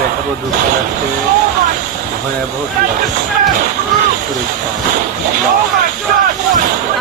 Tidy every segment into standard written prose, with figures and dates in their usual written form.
দেখাবো যুক্তরাষ্ট্রে ভয়াবহ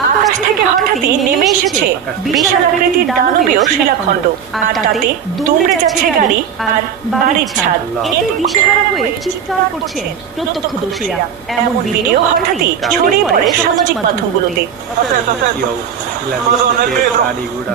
আকাশ থেকে হঠাৎই নেমে এসেছে বিশাল আকৃতির দানবীয় শিলাখণ্ড, আর তাতে দুমড়ে যাচ্ছে গাড়ি আর বাড়ির ছাদ। এতে দিশেহারা হয়ে চিৎকার করছেন প্রত্যক্ষদর্শীরা। এমন ভিডিও হঠাৎই ছড়িয়ে পড়ে সামাজিক মাধ্যমগুলোতে।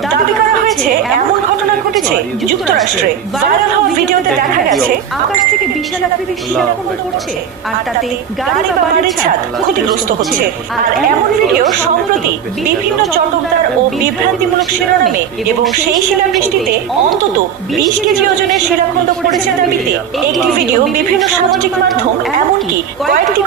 দাবি করা হয়েছে এমন ঘটনা ঘটেছে যুক্তরাষ্ট্রে। ভাইরাল হওয়া ভিডিওতে দেখা গেছে আকাশ থেকে বিশাল আকৃতির শিলাখণ্ড পড়ছে, আর তাতে গাড়ি বা বাড়ির ছাদ ক্ষতিগ্রস্ত হচ্ছে। আর এমন ভিডিও সম্প্রতি বিভিন্ন চটকদার ও বিভ্রান্তিমূলক শিরোনামে এবং সেই শিলাবৃষ্টিতে অন্তত 20 কেজি ওজনের শিলাখণ্ড পড়েছে দাবিতে একটি ভিডিও বিভিন্ন সামাজিক মাধ্যম এমনকি কয়েকটি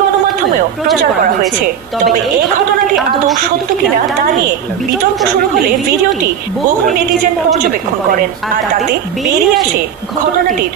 গণমাধ্যমেও প্রচার করা হয়েছে। তবে এই ঘটনাটি আদৌ সত্য কিনা তা নিয়ে বিতর্ক শুরু হলে ভিডিওটি বহু নেটিজেন পর্যবেক্ষণ করেন, আর তাতে বেরিয়ে আসে ঘটনাটির